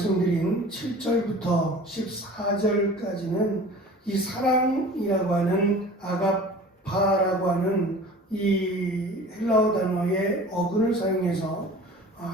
말씀드린 7절부터 14절까지는 이 사랑이라고 하는 아가파라고 하는 이 헬라어 단어의 어근을 사용해서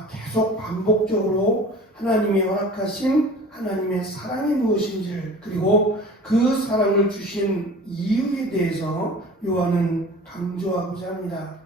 계속 반복적으로 하나님이 허락하신 하나님의 사랑이 무엇인지를, 그리고 그 사랑을 주신 이유에 대해서 요한은 강조하고자 합니다.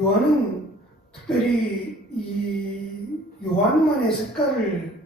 요한은 특별히 이 요한만의 색깔을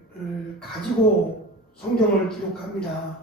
가지고 성경을 기록합니다.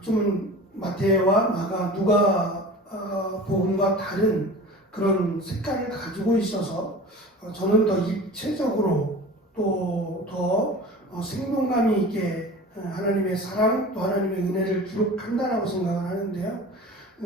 좀 마태와 마가, 누가 복음과 다른 그런 색깔을 가지고 있어서 저는 더 입체적으로 또 더 생동감이 있게 하나님의 사랑 또 하나님의 은혜를 기록한다라고 생각을 하는데요.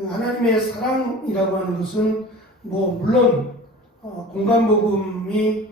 하나님의 사랑이라고 하는 것은 물론 공간복음이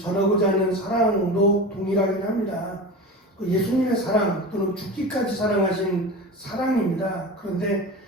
전하고자 하는 사랑도 동일하긴 합니다. 예수님의 사랑 또는 죽기까지 사랑하신 사랑입니다. 그런데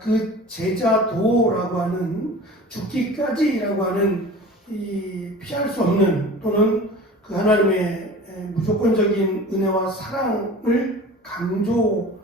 그 제자도라고 하는 죽기까지라고 하는 이 피할 수 없는 또는 그 하나님의 무조건적인 은혜와 사랑을 강조하기도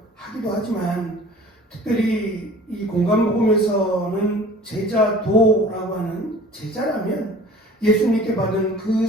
하지만, 특별히 이 공간복음에서는 제자도라고 하는 제자라면 예수님께 받은 그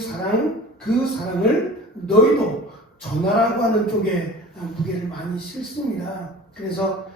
사랑을 너희도 전하라고 하는 쪽에 무게를 많이 싣습니다. 그래서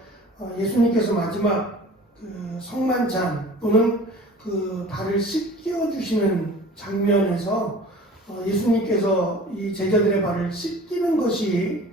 예수님께서 마지막 성만찬 또는 그 발을 씻겨 주시는 장면에서 예수님께서 이 제자들의 발을 씻기는 것이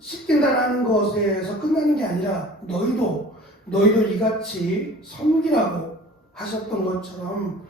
씻긴다라는 것에서 끝나는 게 아니라 너희도 이같이 섬기라고 하셨던 것처럼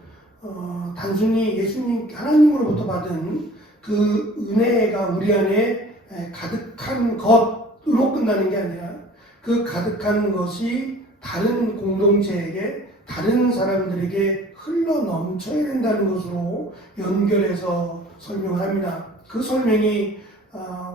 단순히 예수님 하나님으로부터 받은 그 은혜가 우리 안에 가득한 것으로 끝나는 게 아니라 그 가득한 것이 다른 공동체에게, 다른 사람들에게 흘러 넘쳐야 된다는 것으로 연결해서 설명을 합니다. 그 설명이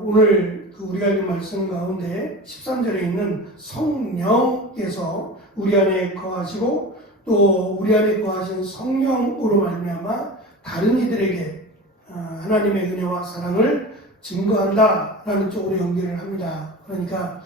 오늘 우리가 읽은 말씀 가운데 13절에 있는 성령께서 우리 안에 거하시고 또 우리 안에 거하신 성령으로 말미암아 다른 이들에게 하나님의 은혜와 사랑을 증거한다라는 쪽으로 연결을 합니다. 그러니까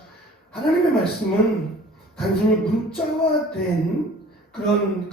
하나님의 말씀은 단순히 문자화된 그런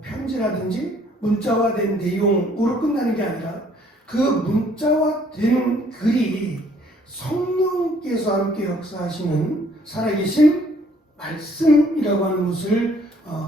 편지라든지 문자화된 내용으로 끝나는 게 아니라 그 문자화된 글이 성령께서 함께 역사하시는 살아계신 말씀이라고 하는 것을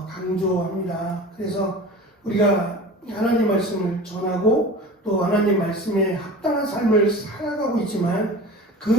강조합니다. 그래서 우리가 하나님 말씀을 전하고 또 하나님 말씀에 합당한 삶을 살아가고 있지만 그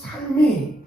삶이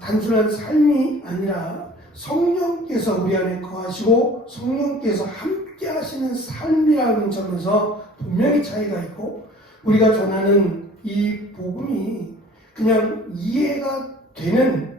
단순한 삶이 아니라 성령께서 우리 안에 거하시고 성령께서 함께 하시는 삶이라는 점에서 분명히 차이가 있고, 우리가 전하는 이 복음이 그냥 이해가 되는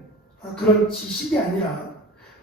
그런 지식이 아니라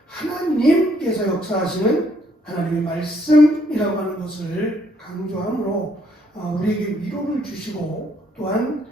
하나님께서 역사하시는 하나님의 말씀이라고 하는 것을 강조하므로 우리에게 위로를 주시고, 또한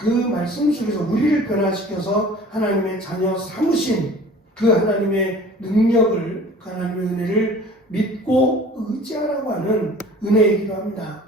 그 말씀 속에서 우리를 변화시켜서 하나님의 자녀 삼으신 그 하나님의 능력을, 그 하나님의 은혜를 믿고 의지하라고 하는 은혜이기도 합니다.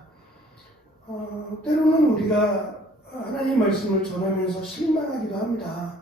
때로는 우리가 하나님 말씀을 전하면서 실망하기도 합니다.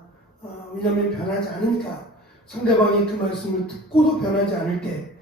왜냐하면 변하지 않으니까. 상대방이 그 말씀을 듣고도 변하지 않을 때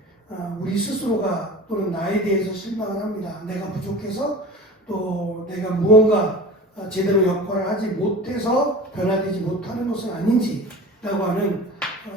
우리 스스로가 또는 나에 대해서 실망을 합니다. 내가 부족해서, 또 내가 무언가 제대로 역할을 하지 못해서 변화되지 못하는 것은 아닌지 라고 하는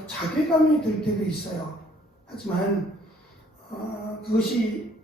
자괴감이 들 때도 있어요. 하지만 그것이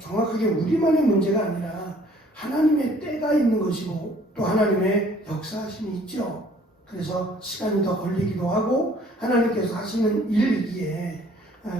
정확하게 우리만의 문제가 아니라 하나님의 때가 있는 것이고 또 하나님의 역사하심이 있죠. 그래서 시간이 더 걸리기도 하고 하나님께서 하시는 일이기에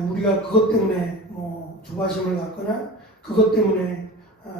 우리가 그것 때문에 조바심을 갖거나 그것 때문에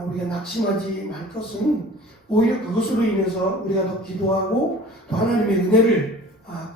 우리가 낙심하지 말 것은 오히려 그것으로 인해서 우리가 더 기도하고 또 하나님의 은혜를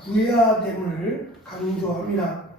구해야 됨을 강조합니다.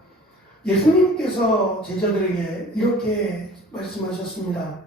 예수님께서 제자들에게 이렇게 말씀하셨습니다.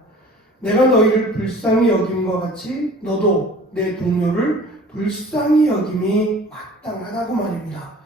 내가 너희를 불쌍히 여김과 같이 너도 내 동료를 불쌍히 여김이 마땅하다고 말입니다.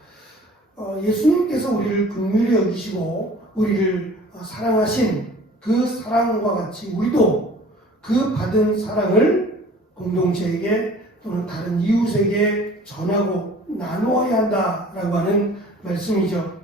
예수님께서 우리를 긍휼히 여기시고 우리를 사랑하신 그 사랑과 같이 우리도 그 받은 사랑을 공동체에게 또는 다른 이웃에게 전하고 나누어야 한다라고 하는 말씀이죠.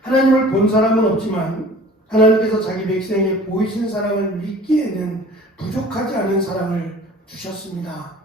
하나님을 본 사람은 없지만 하나님께서 자기 백성에게 보이신 사랑을 믿기에는 부족하지 않은 사랑을 주셨습니다.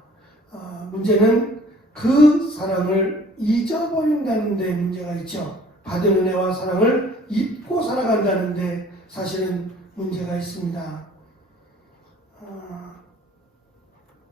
문제는 그 사랑을 잊어버린다는 데 문제가 있죠. 받은 은혜와 사랑을 잊고 살아간다는 데 사실은 문제가 있습니다.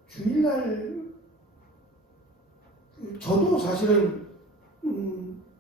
주일날 저도 사실은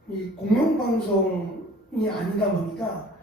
이 공영방송이 아니다 보니까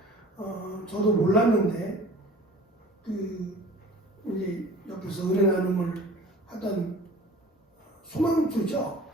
저도 몰랐는데 이제 옆에서 은혜 나눔을 하던 소망조죠.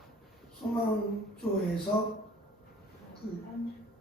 소망조에서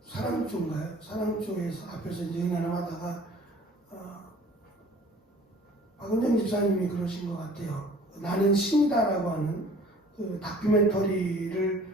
사랑조인가요? 사랑조에서 앞에서 이제 은혜 나눔 하다가 박은정 집사님이 그러신 것 같아요. 나는 신이다라고 하는 그 다큐멘터리를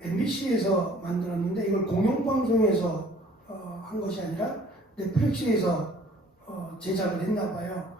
MBC에서 만들었는데 이걸 공영방송에서 한 것이 아니라 넷플릭스에서 제작을 했나 봐요.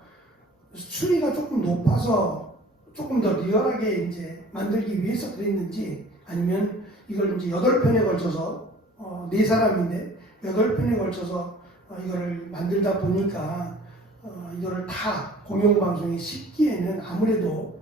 수위가 조금 높아서 조금 더 리얼하게 이제 만들기 위해서 그랬는지 아니면 이걸 이제 8편에 걸쳐서 4사람인데 8편에 걸쳐서 이거를 만들다 보니까 이거를 다 공영방송에 싣기에는 아무래도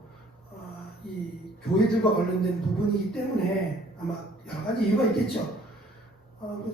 이 교회들과 관련된 부분이기 때문에 아마 여러 가지 이유가 있겠죠.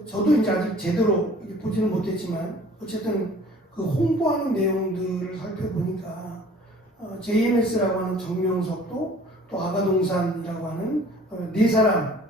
저도 이제 아직 제대로 보지는 못했지만 어쨌든 그 홍보하는 내용들을 살펴보니까 JMS라고 하는 정명석도 또 아가동산이라고 하는 4사람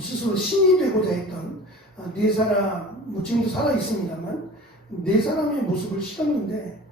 스스로 신이 되고자 했던 4사람 뭐 지금도 살아 있습니다만 4사람의 모습을 실었는데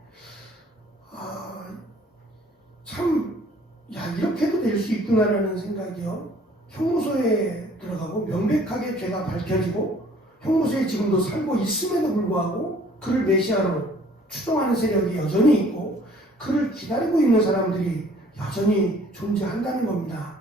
참 이렇게도 될 수 있구나라는 생각이요. 형무소에 들어가고 명백하게 죄가 밝혀지고 형무소에 지금도 살고 있음에도 불구하고 그를 메시아로 추종하는 세력이 여전히 있고 그를 기다리고 있는 사람들이 여전히 존재한다는 겁니다.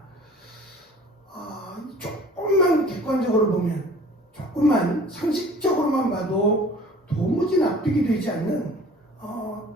조금만 객관적으로 보면 조금만 상식적으로만 봐도 도무지 납득이 되지 않는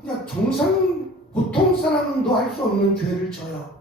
그냥 보통 사람도 할 수 없는 죄를 져요.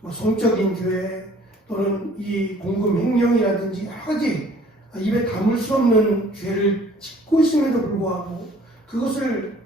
뭐 성적인 죄 또는 이 공금 횡령이라든지 여러 가지 입에 담을 수 없는 죄를 짓고 있음에도 불구하고 그것을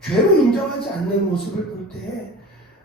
죄로 인정하지 않는 모습을 볼 때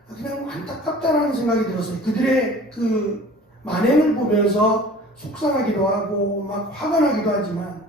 그냥 안타깝다라는 생각이 들었어요. 그들의 그 만행을 보면서 속상하기도 하고 막 화가 나기도 하지만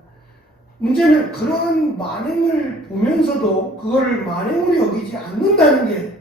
문제는 그러한 만행을 보면서도 그거를 만행으로 여기지 않는다는 게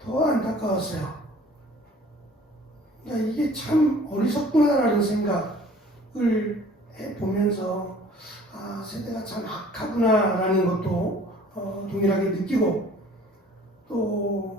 더 안타까웠어요. 이게 참 어리석구나라는 생각을 해보면서 세대가 참 악하구나라는 것도 동일하게 느끼고 또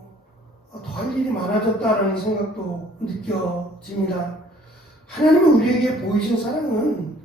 더 할 일이 많아졌다라는 생각도 느껴집니다. 하나님은 우리에게 보이신 사랑은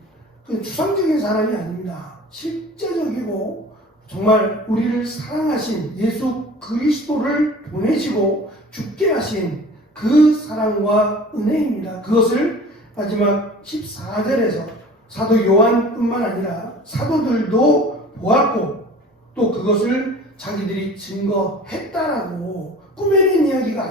그 추상적인 사랑이 아닙니다. 실제적이고 정말 우리를 사랑하신 예수 그리스도를 보내시고 죽게 하신 그 사랑과 은혜입니다. 그것을 마지막 14절에서 사도 요한뿐만 아니라 사도들도 보았고 또 그것을 자기들이 증거했다라고 꾸며낸 이야기가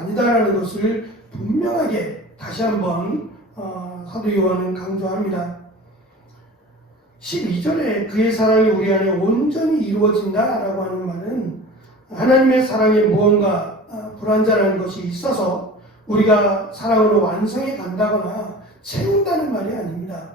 아니다라는 것을 분명하게 다시 한번 사도 요한은 강조합니다. 12절에 그의 사랑이 우리 안에 온전히 이루어진다라고 하는 말은 하나님의 사랑에 무언가 불완전한 것이 있어서 우리가 사랑으로 완성해 간다거나 채운다는 말이 아닙니다.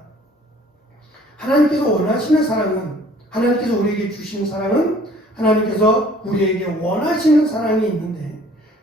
하나님께서 원하시는 사랑은 하나님께서 우리에게 주신 사랑은 하나님께서 우리에게 원하시는 사랑이 있는데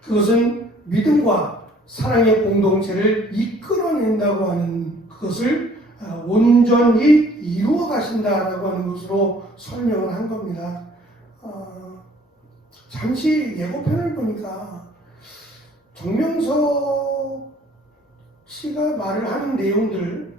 그것은 믿음과 사랑의 공동체를 이끌어낸다고 하는 그것을 온전히 이루어 가신다라고 하는 것으로 설명을 한 겁니다. 잠시 예고편을 보니까 정명석 씨가 말을 하는 내용들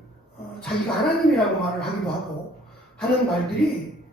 자기가 하나님이라고 말을 하기도 하고 하는 말들이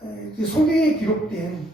그 성경에 기록된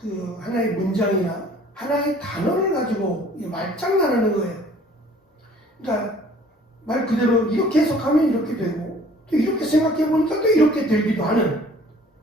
그 하나의 문장이나 하나의 단어를 가지고 말장난하는 거예요. 그러니까 말 그대로 이렇게 해석하면 이렇게 되고 또 이렇게 생각해 보니까 또 이렇게 되기도 하는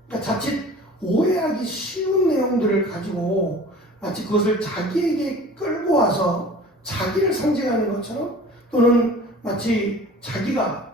그러니까 자칫 오해하기 쉬운 내용들을 가지고 마치 그것을 자기에게 끌고 와서 자기를 상징하는 것처럼 또는 마치 자기가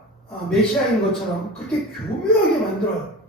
메시아인 것처럼 그렇게 교묘하게 만들어요.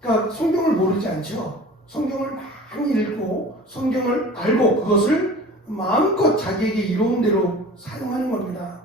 그러니까 성경을 모르지 않죠. 성경을 많이 읽고 성경을 알고 그것을 마음껏 자기에게 이로운 대로 사용하는 겁니다.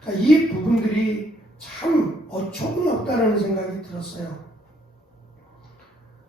그러니까 이 부분들이 참 어처구니 없다는 생각이 들었어요.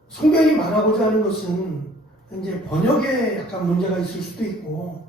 성경이 말하고자 하는 것은 이제 번역에 약간 문제가 있을 수도 있고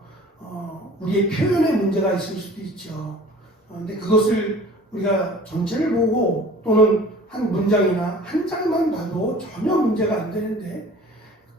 우리의 표현에 문제가 있을 수도 있죠. 근데 그것을 우리가 전체를 보고 또는 한 문장이나 한 장만 봐도 전혀 문제가 안 되는데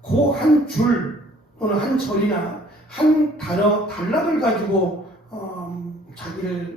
그 한 줄 또는 한 절이나 한 단락을 가지고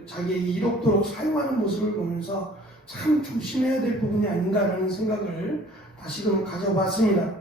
자기의 이롭도록 사용하는 모습을 보면서 참 조심해야 될 부분이 아닌가라는 생각을 다시금 가져봤습니다.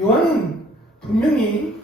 요한은 분명히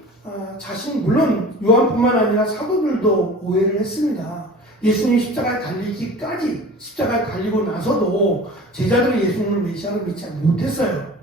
물론 요한뿐만 아니라 사도들도 오해를 했습니다. 예수님이 십자가에 달리기까지 십자가에 달리고 나서도 제자들이 예수님을 메시아로 믿지 못했어요.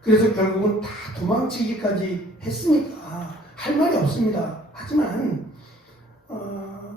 그래서 결국은 다 도망치기까지 했으니까 할 말이 없습니다. 하지만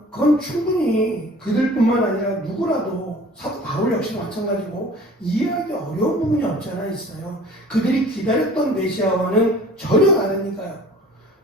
그건 충분히 그들뿐만 아니라 누구라도 사도 바울 역시 마찬가지고 이해하기 어려운 부분이 없지 않아 있어요. 그들이 기다렸던 메시아와는 전혀 다르니까요.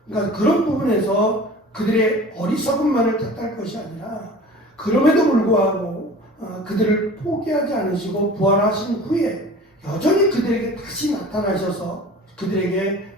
그러니까 그런 부분에서 그들의 어리석음만을 탓할 것이 아니라 그럼에도 불구하고 그들을 포기하지 않으시고 부활하신 후에 여전히 그들에게 다시 나타나셔서 그들에게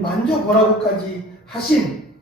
만져보라고까지 하신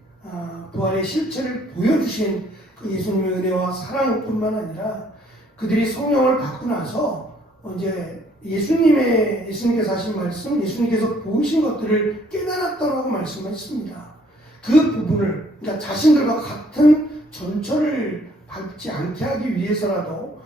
부활의 실체를 보여주신 그 예수님의 은혜와 사랑뿐만 아니라 그들이 성령을 받고 나서 이제 예수님께서 하신 말씀, 예수님께서 보이신 것들을 깨달았다라고 말씀하셨습니다. 그 부분을 그러니까 자신들과 같은 전철을 밟지 않게 하기 위해서라도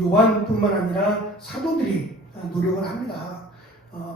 요한뿐만 아니라 사도들이 노력을 합니다.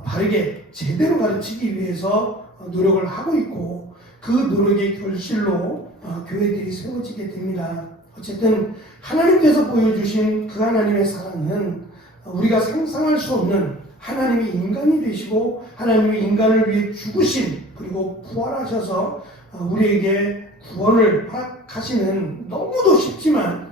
바르게 제대로 가르치기 위해서 노력을 하고 있고 그 노력의 결실로 교회들이 세워지게 됩니다. 어쨌든 하나님께서 보여주신 그 하나님의 사랑은 우리가 상상할 수 없는 하나님이 인간이 되시고 하나님이 인간을 위해 죽으신 그리고 부활하셔서 우리에게 구원을 허락하시는 너무도 쉽지만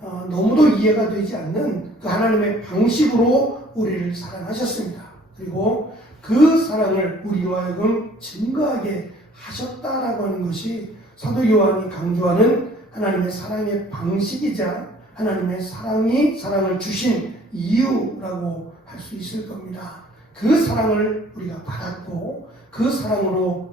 너무도 이해가 되지 않는 그 하나님의 방식으로 우리를 사랑하셨습니다. 그리고 그 사랑을 우리로 하여금 증거하게 하셨다라고 하는 것이 사도 요한이 강조하는 하나님의 사랑의 방식이자 하나님의 사랑을 주신 이유라고 할 수 있을 겁니다. 그 사랑을 우리가 받았고 그 사랑으로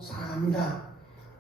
살아갑니다.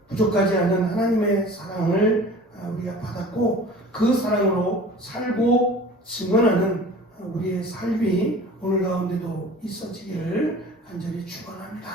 부족하지 않은 하나님의 사랑을 우리가 받았고 그 사랑으로 살고 증언하는 우리의 삶이 오늘 가운데도 있어지기를 간절히 축원합니다.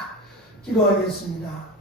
기도하겠습니다.